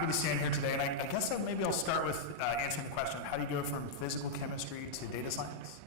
happy to stand here today, and I guess maybe I'll start with answering the question, how do you go from physical chemistry to data science?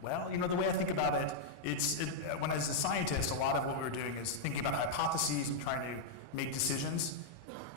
Well, the way I think about it, when as a scientist, a lot of what we were doing is thinking about hypotheses and trying to make decisions.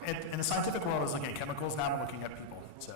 In the scientific world, I was looking at chemicals, now I'm looking at people. So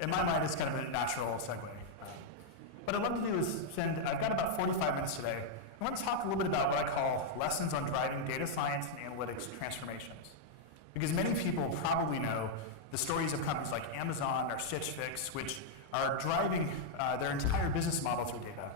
in my mind, it's kind of a natural segue. What I'd love to do is I've got about 45 minutes today. I want to talk a little bit about what I call lessons on driving data science and analytics transformations. Because many people probably know the stories of companies like Amazon or Stitch Fix, which are driving their entire business model through data.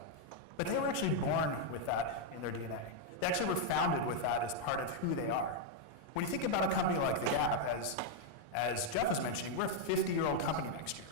But they were actually born with that in their DNA. They actually were founded with that as part of who they are. When you think about a company like The Gap, as Jeff was mentioning, we're a 50-year-old company next year.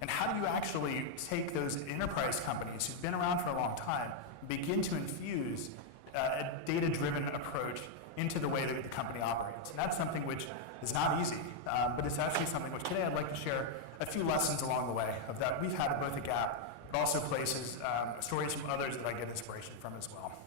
And how do you actually take those enterprise companies who've been around for a long time, begin to infuse a data-driven approach into the way that the company operates? And that's something which is not easy, but it's actually something which today I'd like to share a few lessons along the way of that we've had at both The Gap, but also places, stories from others that I get inspiration from as well.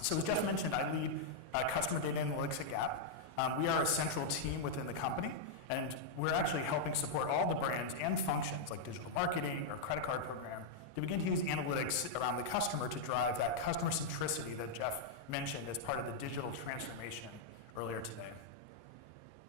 So as Jeff mentioned, I lead customer data analytics at Gap. We are a central team within the company, and we're actually helping support all the brands and functions like digital marketing or credit card program to begin to use analytics around the customer to drive that customer centricity that Jeff mentioned as part of the digital transformation earlier today.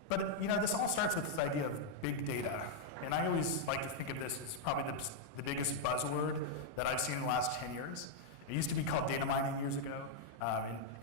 But this all starts with this idea of big data. And I always like to think of this as probably the biggest buzzword that I've seen in the last 10 years. It used to be called data mining years ago.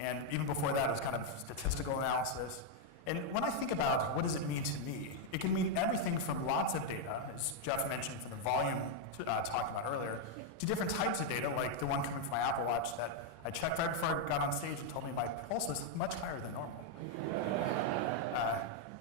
And even before that, it was kind of statistical analysis. And when I think about what does it mean to me, it can mean everything from lots of data, as Jeff mentioned from the volume talked about earlier, to different types of data, like the one coming from my Apple Watch that I checked right before I got on stage and told me my pulse was much higher than normal.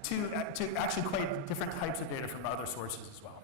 To actually quite different types of data from other sources as well.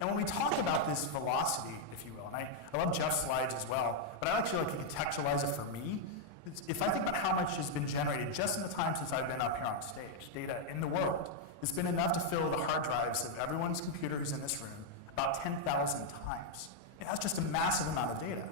And when we talk about this velocity, if you will, and I love Jeff's slides as well, but I actually like to contextualize it for me. If I think about how much has been generated just in the time since I've been up here on stage, data in the world, it's been enough to fill the hard drives of everyone's computer who's in this room about 10,000 times. And that's just a massive amount of data.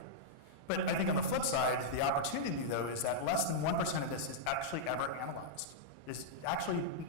But I think on the flip side, the opportunity though is that less than 1% of this is actually ever analyzed.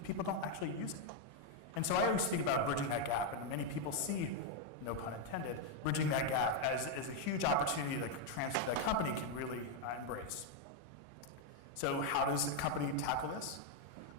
People don't actually use it. And so I always think about bridging that gap, and many people see, no pun intended, bridging that gap as a huge opportunity that the company can really embrace. So how does the company tackle this?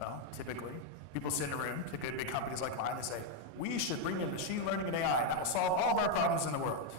Well, typically, people sit in a room, particularly big companies like mine, and say, we should bring in machine learning and AI, and that will solve all of our problems in the world.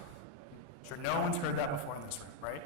Sure, no one's heard that before in this room, right?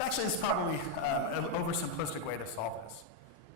Actually, it's probably an oversimplistic way to solve this.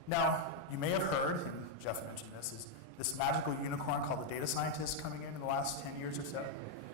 Now, you may have heard, and Jeff mentioned this, is this magical unicorn called the data scientist coming in the last 10 years or so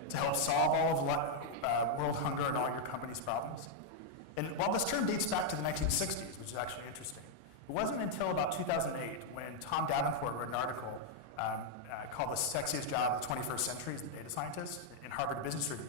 to help solve all of world hunger and all your company's problems. And while this term dates back to the 1960s, which is actually interesting, it wasn't until about 2008 when Tom Davenport wrote an article called The Sexiest Job of the 21st Century as the Data Scientist in Harvard Business Review.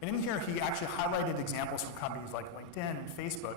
And in here, he actually highlighted examples from companies like LinkedIn and Facebook,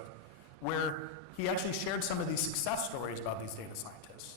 where he actually shared some of these success stories about these data scientists.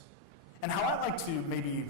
And how I like to maybe,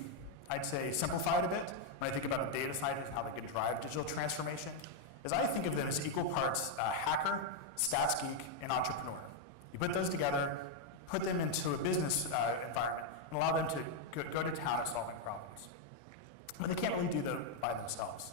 I'd say, simplify it a bit when I think about a data scientist and how they can drive digital transformation, is I think of them as equal parts hacker, stats geek, and entrepreneur. You put those together, put them into a business environment, and allow them to go to town at solving problems. But they can't really do that by themselves.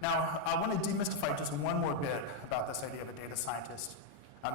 Now, I want to demystify just one more bit about this idea of a data scientist,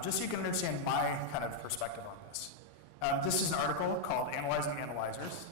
just so you can understand my kind of perspective on this. This is an article called Analyzing Analyzers.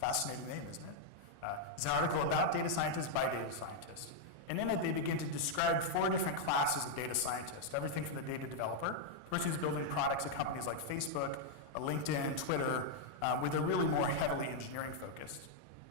Fascinating name, isn't it? It's an article about data scientists by data scientists. And in it, they begin to describe 4 different classes of data scientists, everything from the data developer, the person who's building products at companies like Facebook, LinkedIn, Twitter, where they're really more heavily engineering focused.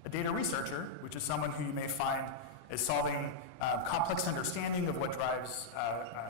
A data researcher, which is someone who you may find is solving complex understanding of what drives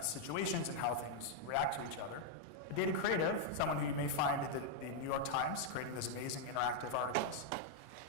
situations and how things react to each other. A data creative, someone who you may find at the New York Times, creating those amazing interactive articles.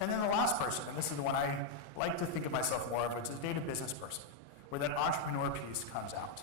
And then the last person, and this is the one I like to think of myself more of, which is a data business person, where that entrepreneur piece comes out.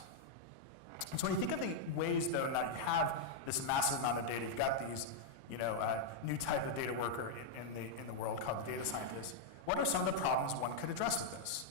And so when you think of the ways, though, now you have this massive amount of data, you've got these, new type of data worker in the world called the data scientist. What are some of the problems one could address with this?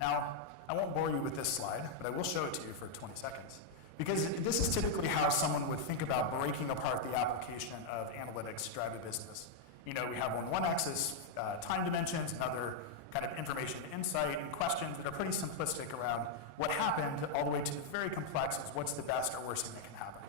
Now, I won't bore you with this slide, but I will show it to you for 20 seconds. Because this is typically how someone would think about breaking apart the application of analytics to drive a business. You know, we have on one axis time dimensions, another kind of information insight and questions that are pretty simplistic around what happened, all the way to the very complex is what's the best or worst thing that can happen.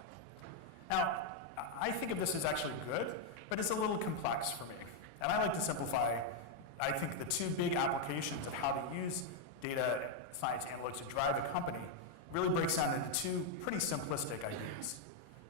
Now, I think of this as actually good, but it's a little complex for me. And I like to simplify, I think, the two big applications of how to use data science analytics to drive a company really breaks down into two pretty simplistic ideas.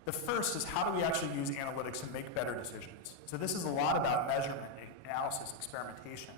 The first is how do we actually use analytics to make better decisions? So this is a lot about measurement, analysis, experimentation.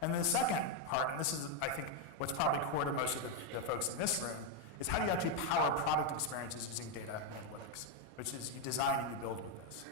And the second part, and this is, I think, what's probably core to most of the folks in this room, is how do you actually power product experiences using data and analytics, which is you design and you build with this.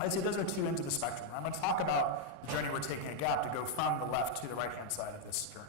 I'd say those are two ends of the spectrum. I'm going to talk about the journey we're taking at Gap to go from the left to the right-hand side of this journey.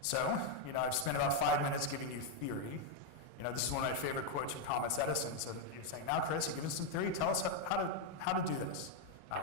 So, you know, I've spent about 5 minutes giving you theory. You know, this is one of my favorite quotes from Thomas Edison. So you're saying, now, Chris, you've given some theory. Tell us how to do this. So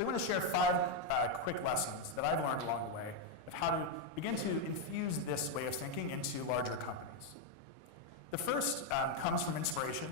I'm going to share 5 quick lessons that I've learned along the way of how to begin to infuse this way of thinking into larger companies. The first comes from inspiration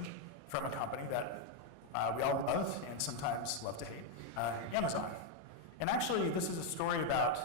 from a company that we all love and sometimes love to hate, Amazon. And actually, this is a story about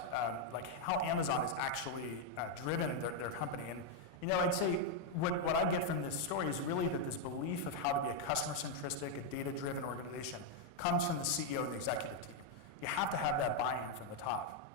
like how Amazon has actually driven their company. And you know, I'd say what I get from this story is really that this belief of how to be a customer-centristic, a data-driven organization comes from the CEO and the executive team. You have to have that buy-in from the top.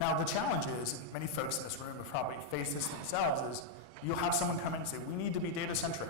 Now, the challenge is, and many folks in this room have probably faced this themselves, is you'll have someone come in and say, we need to be data-centric,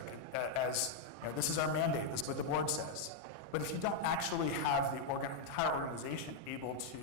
as you know, this is our mandate, this is what the board says. But if you don't actually have the entire organization able to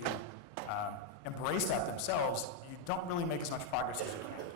embrace that themselves, you don't really make as much progress as you can.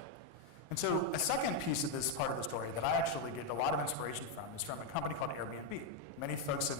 And so a second piece of this part of the story that I actually get a lot of inspiration from is from a company called Airbnb. Many folks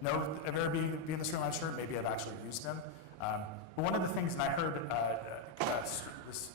know of Airbnb in this room, I'm sure. Maybe I've actually used them. But one of the things, and I heard this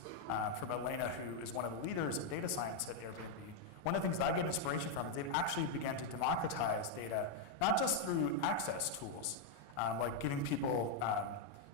from Elena, who is one of the leaders of data science at Airbnb, one of the things that I get inspiration from is they've actually begun to democratize data, not just through access tools, like giving people,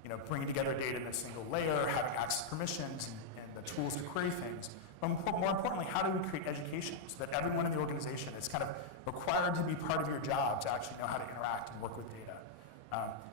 you know, bringing together data in a single layer, having access permissions, and the tools to query things. But more importantly, how do we create education so that everyone in the organization is kind of required to be part of your job to actually know how to interact and work with data?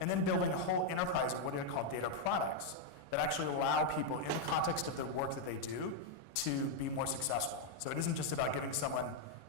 And then building a whole enterprise of what are called data products that actually allow people in the context of the work that they do to be more successful. So it isn't just about giving someone,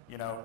you know,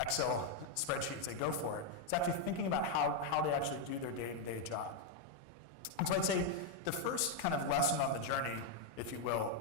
Excel spreadsheets, they go for it. It's actually thinking about how they actually do their day-to-day job. And so I'd say the first kind of lesson on the journey, if you will,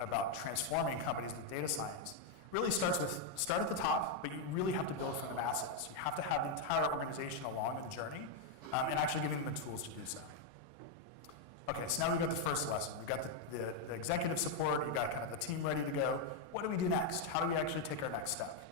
about transforming companies with data science really start at the top, but you really have to build from the masses. You have to have the entire organization along in the journey and actually giving them the tools to do so. Okay, so now we've got the first lesson. We've got the executive support, you've got kind of the team ready to go. What do we do next? How do we actually take our next step?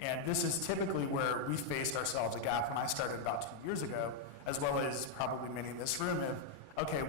And this is typically where we faced ourselves a gap when I started about 2 years ago, as well as probably many in this room of, okay,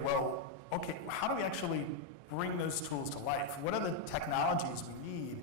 how do we actually bring those tools to life? What are the technologies we need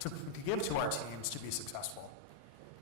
to give to our teams to be successful?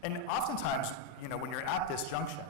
And oftentimes, you know, when you're at this junction,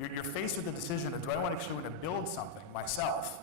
you're faced with the decision of, do I actually want to build something myself,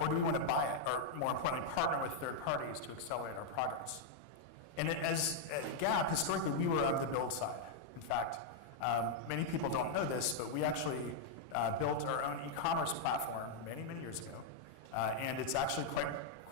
or do we want to buy it, or more importantly, partner with third parties to accelerate our progress? And as at Gap, historically, we were on the build side. In fact, many people don't know this, but we actually built our own e-commerce platform many, many years ago. And it's actually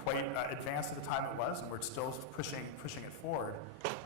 quite advanced at the time it was, and we're still pushing it forward.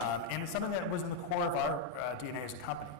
And it's something that was in the core of our DNA as a company.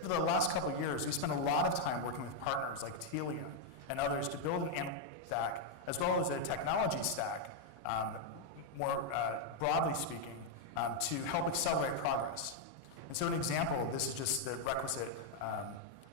For the last couple of years, we spent a lot of time working with partners like Telia and others to build an analytics stack, as well as a technology stack, more broadly speaking, to help accelerate progress. And so an example, this is just the requisite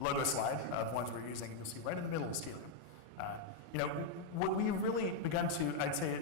logo slide of ones we're using. You'll see right in the middle is Telia. You know, we've really begun to, I'd say,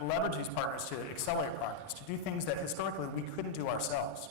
leverage these partners to accelerate progress, to do things that historically we couldn't do ourselves.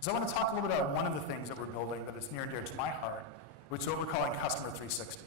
So I want to talk a little bit about one of the things that we're building that is near and dear to my heart, which is what we're calling Customer 360.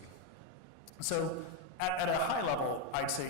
So at a high level, I'd say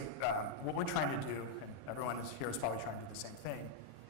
what we're trying to do, and everyone here is probably trying to do the same thing,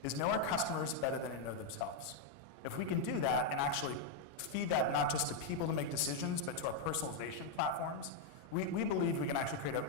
is know our customers better than they know themselves. If we can do that and actually feed that not just to people to make decisions, but to our personalization platforms, we believe we can actually create a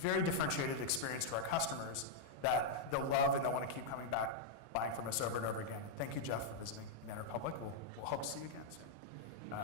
very differentiated experience to our customers that they'll love and they'll want to keep coming back, buying from us over and over again. Thank you, Jeff, for visiting Banner Republic. We'll hope to see you again soon.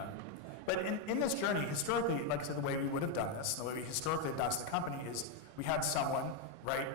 But in this journey, historically, like I said, the way we would have done this, the way we historically have done this as the company is we had someone write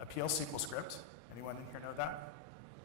a PL SQL script. Anyone in here know that?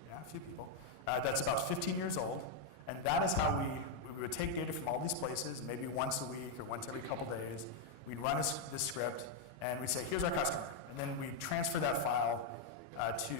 Yeah, a few people. That's about 15 years old, and that is how we would take data from all these places, maybe once a week or once every couple days. We'd run this script, and we'd say, here's our customer. And then we'd transfer that file to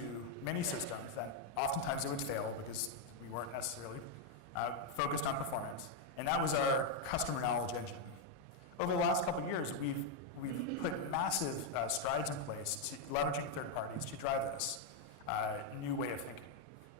many systems that oftentimes it would fail because we weren't necessarily focused on performance. And that was our customer knowledge engine. Over the last couple of years, we've put massive strides in place to leveraging third parties to drive this new way of thinking.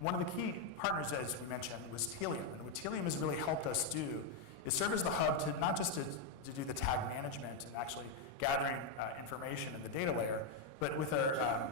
One of the key partners, as we mentioned, was Telium. And what Telium has really helped us do is serve as the hub to not just to do the tag management and actually gathering information in the data layer, but with our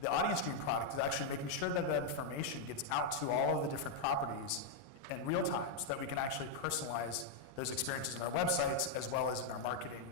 the audience stream product is actually making sure that that information gets out to all of the different properties in real time so that we can actually personalize those experiences in our websites as well as in our marketing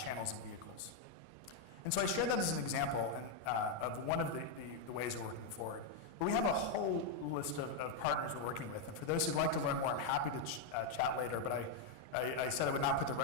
channels and vehicles. And so I shared that as an example of one of the ways we're working forward. But we have a whole list of partners we're working with. And for those who'd like to learn more, I'm happy to chat later. But I said I would not put the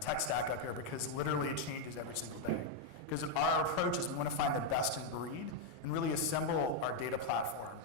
tech stack up here because literally it changes every single day. Because our approach is we want to find the best in breed and really assemble our data platform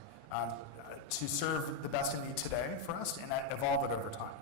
to serve the best in need today for us and evolve it over time.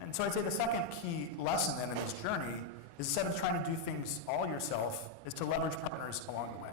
And so I'd say the second key lesson then in this journey is instead of trying to do things all yourself, is to leverage partners along the way.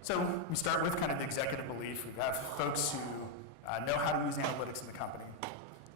So we start with kind of the executive belief. We have folks who know how to use analytics in the company.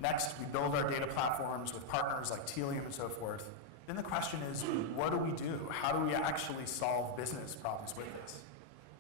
Next, we build our data platforms with partners like Telium and so forth. Then the question is, what do we do? How do we actually solve business problems with this?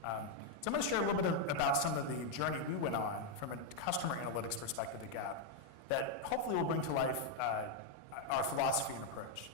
So I'm going to share a little bit about some of the journey we went on from a customer analytics perspective at Gap that hopefully will bring to life our philosophy and approach.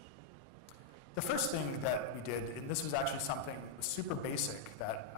The first thing that we did, and this was actually something super basic that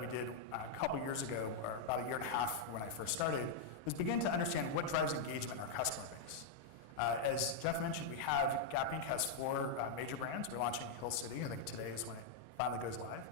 we did a couple years ago, or about a year and a half when I first started, was begin to understand what drives engagement in our customer base. As Jeff mentioned, we have Gap Inc. has 4 major brands. We're launching Hill City. I think today is when it finally goes live.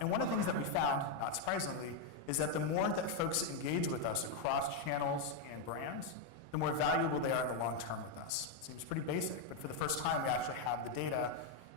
And one of the things that we found, not surprisingly, is that the more that folks engage with us across channels and brands, the more valuable they are in the long term with us. It seems pretty basic, but for the first time, we actually have the data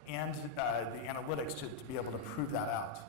and the analytics to be able to prove that out.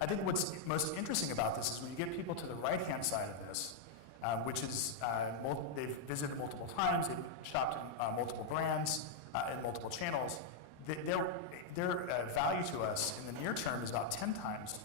I think what's most interesting about this is when you get people to the right-hand side of this, which is they've visited multiple times, they've shopped in multiple brands and multiple channels. Their value to us in the near term is about 10 times,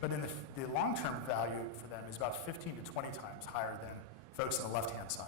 but in the long-term value for them is about 15 to 20 times higher than folks on the left-hand side.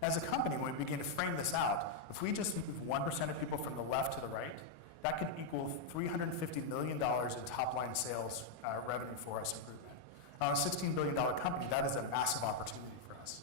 As a company, when we begin to frame this out, if we just move 1% of people from the left to the right, that could equal $350 million in top-line sales revenue for us improvement. On a $16 billion company, that is a massive opportunity for us.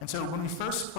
And so when we first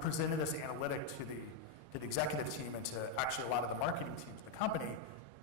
presented this analytic to the executive team and to actually a lot of the marketing teams of the company,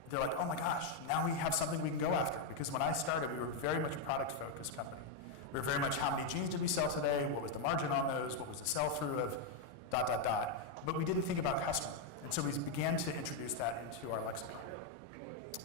they're like, oh my gosh, now we have something we can go after. Because when I started, we were very much a product-focused company. We were very much how many jeans did we sell today, what was the margin on those, what was the sell-through of ... But we didn't think about customer. And so we began to introduce that into our lexicon.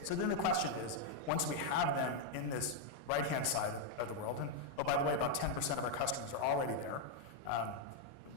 So then the question is, once we have them in this right-hand side of the world, and oh, by the way, about 10% of our customers are already there,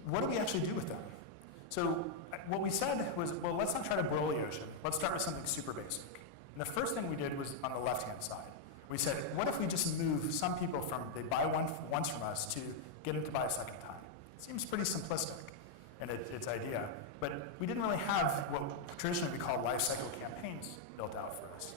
what do we actually do with them? So what we said was, well, let's not try to boil the ocean. Let's start with something super basic. And the first thing we did was on the left-hand side. We said, what if we just move some people from, they buy once from us to get them to buy a second time? It seems pretty simplistic in its idea, but we didn't really have what traditionally we call life cycle campaigns built out for us.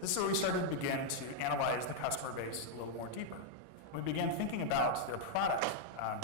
This is where we started to begin to analyze the customer base a little more deeper. We began thinking about their product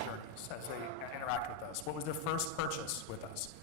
journeys as they interact with us. What was their first purchase with us?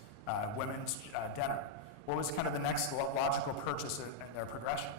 Women's denim. What was kind of the next logical purchase in their progression?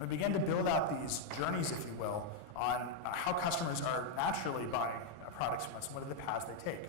We began to build out these journeys, if you will, on how customers are naturally buying products from us and what are the paths they take.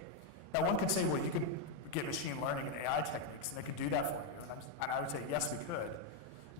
Now, one could say, well, you could get machine learning and AI techniques, and they could do that for you. And I would say, yes, we could.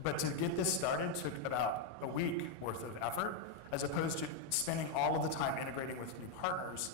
But to get this started took about a week worth of effort, as opposed to spending all of the time integrating with new partners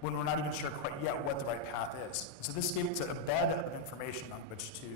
when we're not even sure quite yet what the right path is. So this gave us a bed of information on which to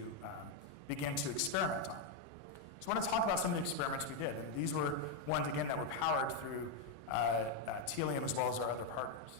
begin to experiment on. So I want to talk about some of the experiments we did, and these were ones, again, that were powered through Telium as well as our other partners.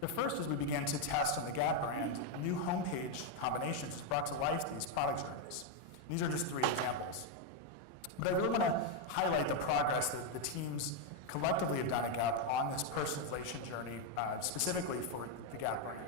The first is we began to test on the Gap brand new homepage combinations brought to life these product journeys. These are just 3 examples. But I really want to highlight the progress that the teams collectively have done at Gap on this personalization journey, specifically for the Gap brand.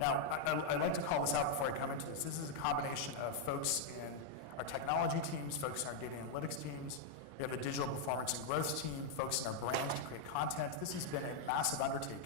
Now, I'd like to call this out before I come into this. This is a combination of folks in our technology teams, folks in our data analytics teams. We have a digital performance and growth team, folks in our brand to create content. This has been a massive undertaking.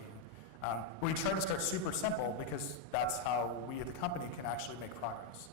We try to start super simple because that's how we at the company can actually make progress.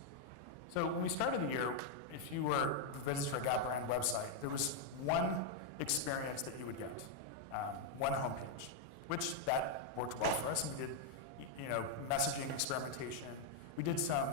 So when we started the year, if you were a visitor to our Gap brand website, there was one experience that you would get, one homepage, which that worked well for us. And we did, messaging experimentation. We did some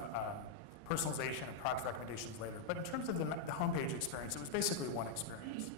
personalization and product recommendations later. But in terms of the homepage experience, it was basically one experience.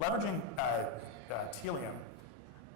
Leveraging Telium,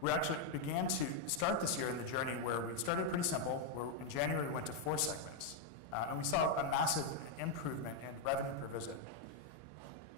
we actually began to start this year in the journey where we started pretty simple. Where in January, we went to 4 segments. And we saw a massive improvement in revenue per visit.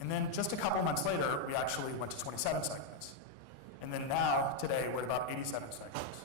And then just a couple months later, we actually went to 27 segments. And then now, today, we're at about 87 segments.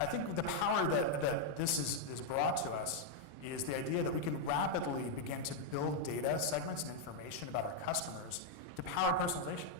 I think the power that this is brought to us is the idea that we can rapidly begin to build data, segments, and information about our customers to power personalization.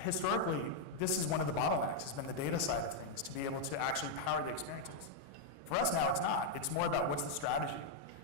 Historically, this is one of the bottlenecks, has been the data side of things, to be able to actually power the experiences. For us now, it's not. It's more about what's the strategy,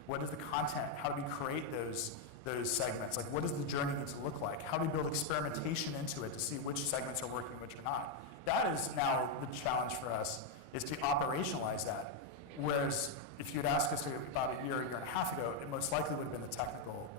what is the content, how do we create those segments, like what does the journey need to look like, how do we build experimentation into it to see which segments are working, which are not. That is now the challenge for us, is to operationalize that. Whereas if you'd asked us about a year and a half ago, it most likely would have been the technical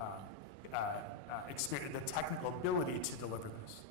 experience, the technical ability to deliver this.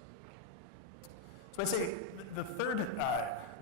So I'd say the third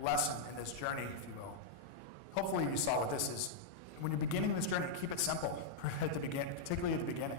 lesson in this journey, if you will, hopefully you saw what this is. When you're beginning this journey, keep it simple at the beginning, particularly at the beginning.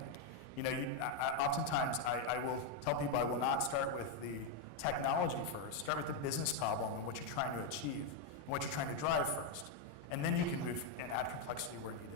Oftentimes I will tell people I will not start with the technology first. Start with the business problem and what you're trying to achieve and what you're trying to drive first. And then you can move and add complexity where needed.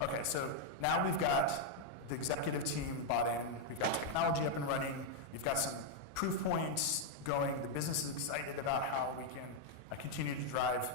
Okay, so now we've got the executive team bought in, we've got technology up and running, we've got some proof points going, the business is excited about how we can continue to drive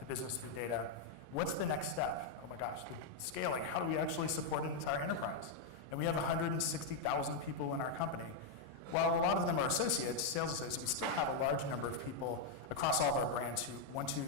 the business through data. What's the next step? Oh my gosh, the scaling. How do we actually support an entire enterprise? And we have 160,000 people in our company. While a lot of them are associates, sales associates, we still have a large number of people across all of our brands who want to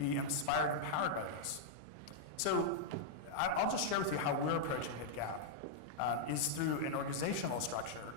be inspired and empowered by this. So I'll just share with you how we're approaching it Gap, is through an organizational structure,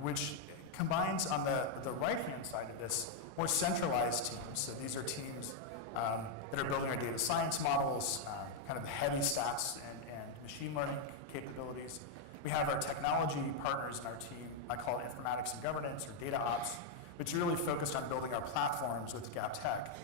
which combines on the right-hand side of this more centralized teams. So these are teams that are building our data science models, kind of the heavy stats and machine learning capabilities. We have our technology partners in our team, I call it informatics and governance or data ops, which is really focused on building our platforms with Gap Tech.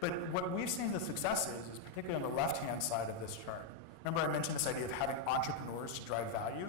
But what we've seen the success is particularly on the left-hand side of this chart. Remember I mentioned this idea of having entrepreneurs to drive value?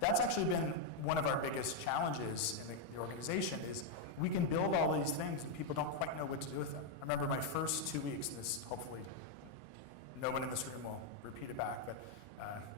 That's actually been one of our biggest challenges in the organization is we can build all these things and people don't quite know what to do with them. I remember my first 2 weeks, and this hopefully no one in this room will repeat it back, but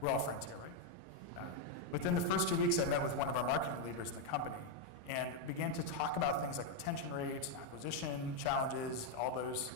we're all friends here, right? Within the first 2 weeks, I met with one of our marketing leaders in the company and began to talk about things like retention rates, acquisition challenges, all those,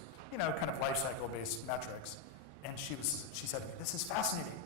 kind of life cycle based metrics. And she said to me, "This is fascinating,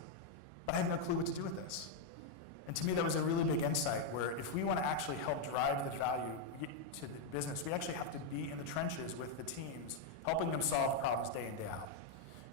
but I have no clue what to do with this." And to me, that was a really big insight where if we want to actually help drive the value to the business, we actually have to be in the trenches with the teams, helping them solve problems day in, day out.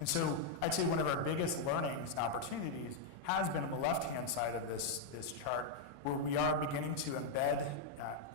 And so I'd say one of our biggest learnings and opportunities has been on the left-hand side of this chart, where we are beginning to embed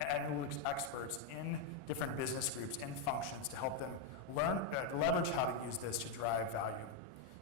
analytics experts in different business groups, in functions, to help them leverage how to use this to drive value.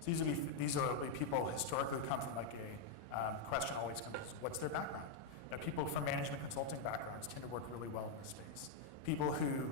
So these are people historically who come from like a question always comes, what's their background? People from management consulting backgrounds tend to work really well in this space. People who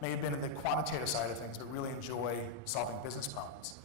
may have been in the quantitative side of things but really enjoy solving business problems.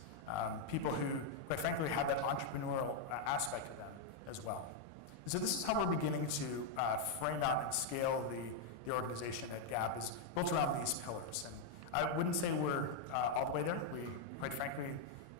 People who, quite frankly, have that entrepreneurial aspect to them as well. And so this is how we're beginning to frame out and scale the organization at Gap is built around these pillars. And I wouldn't say we're all the way there. We, quite frankly,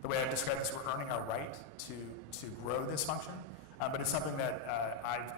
the way I've described this, we're earning our right to grow this function. But it's something that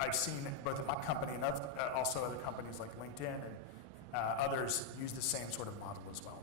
I've seen both in my company and also other companies like LinkedIn and others use the same sort of model as well.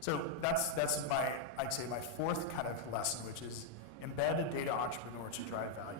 So that's my, I'd say, my fourth kind of lesson, which is embed a data entrepreneur to drive value.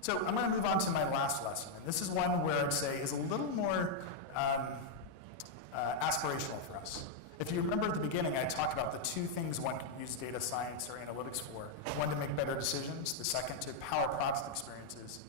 So I'm going to move on to my last lesson, and this is one where I'd say is a little more aspirational for us. If you remember at the beginning, I talked about the two things one could use data science or analytics for. One, to make better decisions. The second, to power product experiences.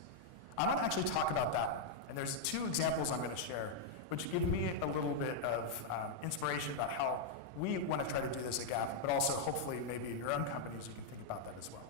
I'm going to actually talk about that. And there's two examples I'm going to share, which give me a little bit of inspiration about how we want to try to do this at Gap, but also hopefully maybe in your own companies you can think about that as well.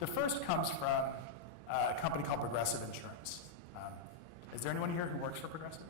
The first comes from a company called Progressive Insurance. Is there anyone here who works for Progressive?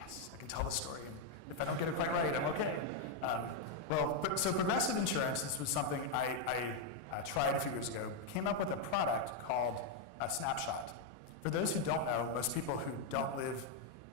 Yes, I can tell the story. And if I don't get it quite right, I'm okay. So Progressive Insurance, this was something I tried a few years ago, came up with a product called Snapshot. For those who don't know, most people who don't live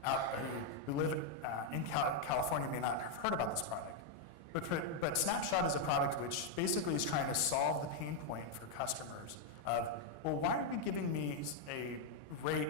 out, who live in California may not have heard about this product. But Snapshot is a product which basically is trying to solve the pain point for customers of, well, why are you giving me a rate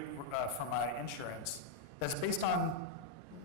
for my insurance that's based on,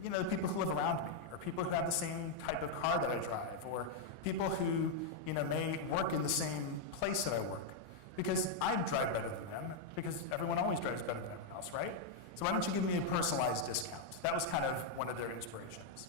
you know, the people who live around me, or people who have the same type of car that I drive, or people who, you know, may work in the same place that I work. Because I drive better than them, because everyone always drives better than everyone else, right? So why don't you give me a personalized discount? That was kind of one of their inspirations.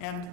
And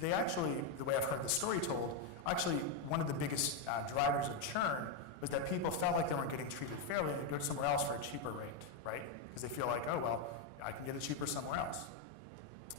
they actually, the way I've heard the story told, actually one of the biggest drivers of churn was that people felt like they weren't getting treated fairly and they'd go somewhere else for a cheaper rate, right? Because they feel like, oh, well, I can get it cheaper somewhere else.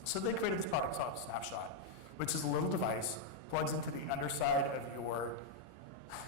So they created this product called Snapshot, which is a little device, plugs into the underside of your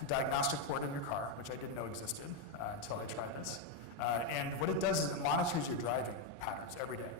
diagnostic port in your car, which I didn't know existed until I tried this. And what it does is it monitors your driving patterns every day.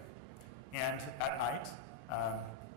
And at night,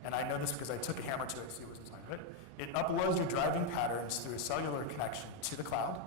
and I know this because I took a hammer to it to see what's inside of it, it uploads your driving patterns through a cellular connection to the cloud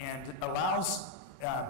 and allows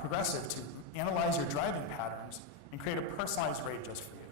Progressive to analyze your driving patterns and create a personalized rate just for you.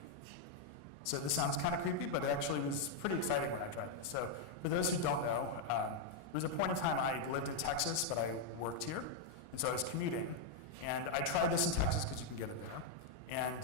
So this sounds kind of creepy, but it actually was pretty exciting when I tried this. So for those who don't know, there was a point in time I lived in Texas, but I worked here, and so I was commuting. And I tried this in Texas because you can get it there. And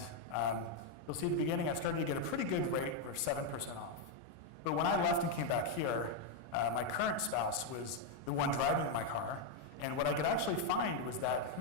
you'll see at the beginning I started to get a pretty good rate for 7% off. But when I left and came back here, my current spouse was the one driving my car. And what I could actually find was that,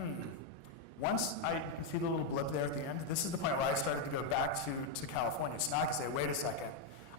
once you can see the little blip there at the end, this is the point where I started to go back to California. So now I can say, wait a second,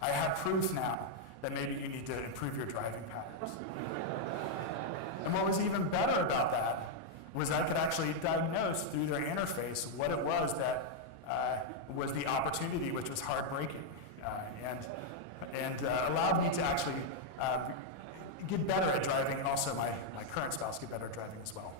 I have proof now that maybe you need to improve your driving patterns. And what was even better about that was I could actually diagnose through their interface what it was that was the opportunity, which was heartbreaking, and allowed me to actually get better at driving, and also my current spouse get better at driving as well.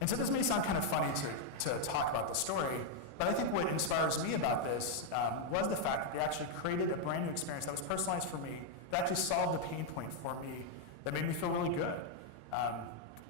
And so this may sound kind of funny to talk about the story, but I think what inspires me about this was the fact that they actually created a brand new experience that was personalized for me, that actually solved the pain point for me, that made me feel really good.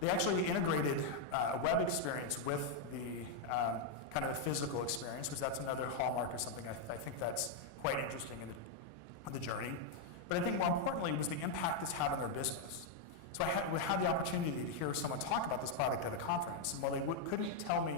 They actually integrated a web experience with the kind of a physical experience, which that's another hallmark or something I think that's quite interesting in the journey. But I think more importantly was the impact this had on their business. So we had the opportunity to hear someone talk about this product at a conference, and while they couldn't tell me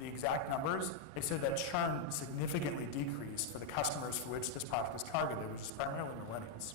the exact numbers, they said that churn significantly decreased for the customers for which this product was targeted, which is primarily millennials.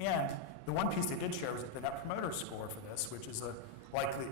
And the one piece they did share was that the Net Promoter Score for this, which is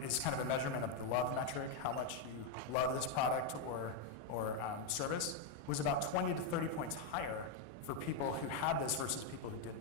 is kind of a measurement of the love metric, how much you love this product or service, was about 20 to 30 points higher for people who had this versus people who didn't.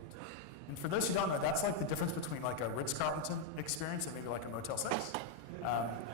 And for those who don't know, that's like the difference between like a Ritz-Carlton experience and maybe like a Motel 6.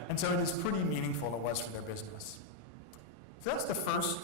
And so it is pretty meaningful, and it was for their business. So that's the first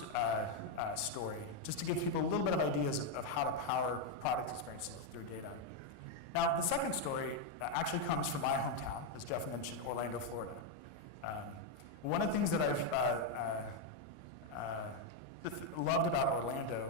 story, just to give people a little bit of ideas of how to power product experiences through data. Now, the second story actually comes from my hometown, as Jeff mentioned, Orlando, Florida. One of the things that I've loved about Orlando,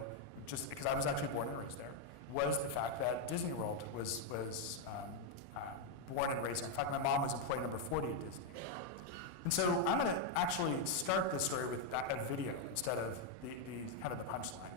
just because I was actually born and raised there, was the fact that Disney World was born and raised there. In fact, my mom was employee number 40 at Disney. And so I'm going to actually start this story with a video instead of the kind of the punchline.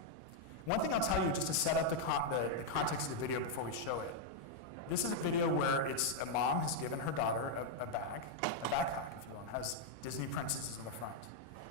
One thing I'll tell you just to set up the context of the video before we show it. This is a video where it's a mom has given her daughter a backpack, if you will, and has Disney princesses on the front.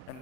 And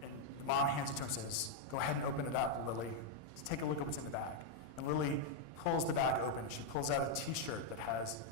the mom hands it to her and says, "Go ahead and open it up, Lily. Let's take a look at what's in the bag." And Lily pulls the bag open. She pulls out a T-shirt that has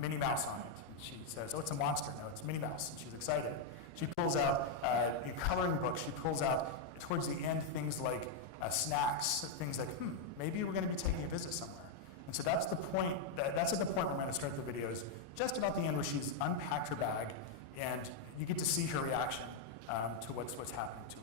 Minnie Mouse on it. She says, "Oh, it's a monster." "No, it's Minnie Mouse." And she's excited. She pulls out a coloring book. She pulls out, towards the end, things like snacks, things like, maybe we're going to be taking a visit somewhere. And so that's the point. That's at the point we're going to start the videos, just about the end where she's unpacked her bag, and you get to see her reaction to what's happening to her.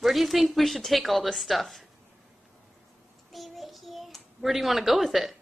Where do you think we should take all this stuff? Leave it here. Where do you want to go with it?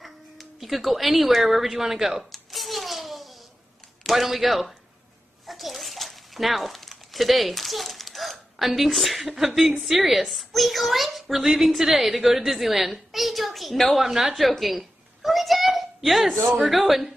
If you could go anywhere, where would you want to go? Why don't we go? Okay, let's go. Now. Today. I'm being serious. We going? We're leaving today to go to Disneyland. Are you joking? No, I'm not joking. Are we done? Yes, we're going.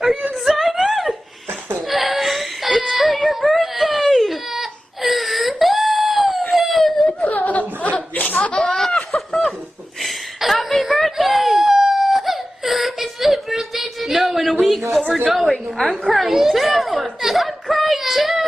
Are you excited? It's for your birthday! Oh my God. Happy birthday! It's my birthday today. No, in a week, but we're going. I'm crying too! I'm crying too!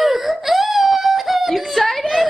You excited?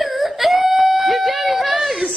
Your daddy hugs!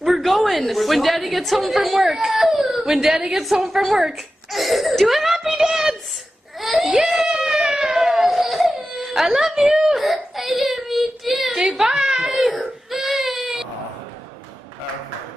We're going when Daddy gets home from work. When Daddy gets home from work. Do a happy dance! Yeah! I love you! I love you too. Okay, bye!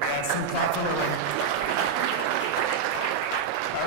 Yeah, some thoughtful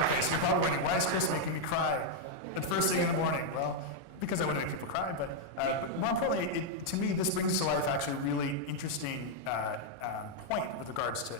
Okay, so you're probably wondering, why is Chris making me cry at the first thing in the morning? Well, because I want to make people cry, but more importantly, to me, this brings to life actually a really interesting point with regards to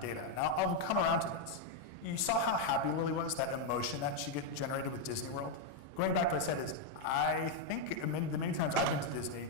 data. Now, I'll come around to this. You saw how happy Lily was, that emotion that she generated with Disney World? Going back to what I said is, I think the many times I've been to Disney,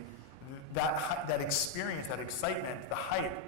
that experience, that excitement, the hype,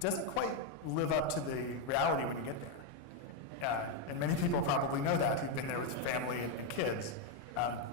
doesn't quite live up to the reality when you get there. And many people probably know that who've been there with family and kids.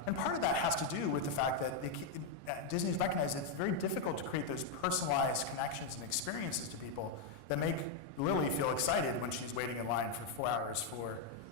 And part of that has to do with the fact that Disney's recognized it's very difficult to create those personalized connections and experiences to people that make Lily feel excited when she's waiting in line for 4 hours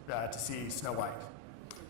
to see Snow White.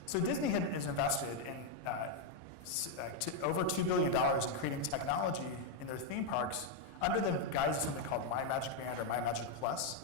So Disney has invested in over $2 billion in creating technology in their theme parks under the guise of something called My Magic Band or My Magic Plus,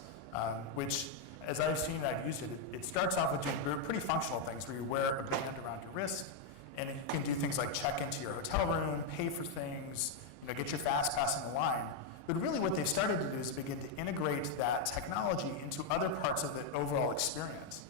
which, as I've seen and I've used it, it starts off with doing pretty functional things where you wear a band around your wrist, and you can do things like check into your hotel room, pay for things, get your fast pass in the line. But really what they've started to do is begin to integrate that technology into other parts of the overall experience.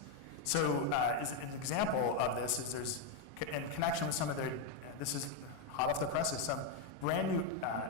So as an example of this is there's, in connection with some of their, this is hot off the presses, some brand new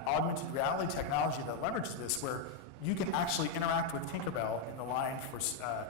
augmented reality technology that leverages this, where you can actually interact with Tinkerbell in the line for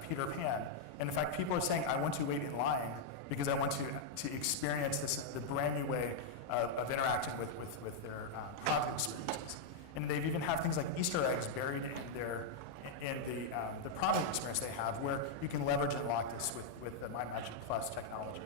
Peter Pan. And in fact, people are saying, I want to wait in line because I want to experience the brand new way of interacting with their product experiences. And they even have things like Easter eggs buried in the product experience they have, where you can leverage and lock this with the My Magic Plus technology.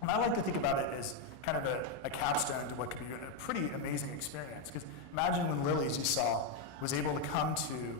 And I like to think about it as kind of a capstone to what could be a pretty amazing experience. Because imagine when Lily, as you saw, was able to come to,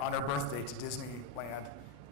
on her birthday, to Disneyland,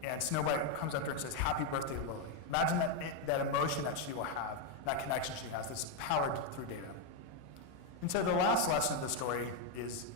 and Snow White comes up to her and says, "Happy birthday, Lily." Imagine that emotion that she will have, that connection she has, that's powered through data. And so the last lesson of the story is,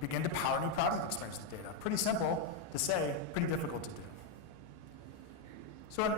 begin to power new product experience with data. Pretty simple to say, pretty difficult to do. So in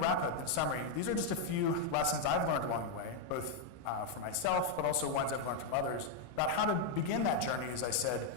wrap-up, in summary, these are just a few lessons I've learned along the way, both for myself, but also ones I've learned from others, about how to begin that journey, as I said,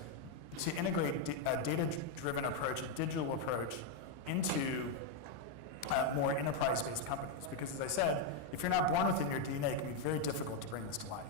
to integrate a data-driven approach, a digital approach, into more enterprise-based companies. Because as I said, if you're not born within your DNA, it can be very difficult to bring this to life.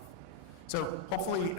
So hopefully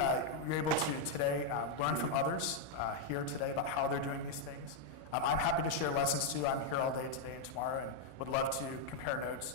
you're able to today learn from others here today about how they're doing these things. I'm happy to share lessons too. I'm here all day today and tomorrow and would love to compare notes.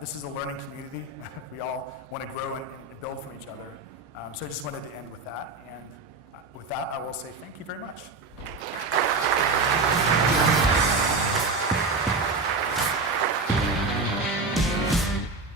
This is a learning community. We all want to grow and build from each other. So I just wanted to end with that. And with that, I will say thank you very much.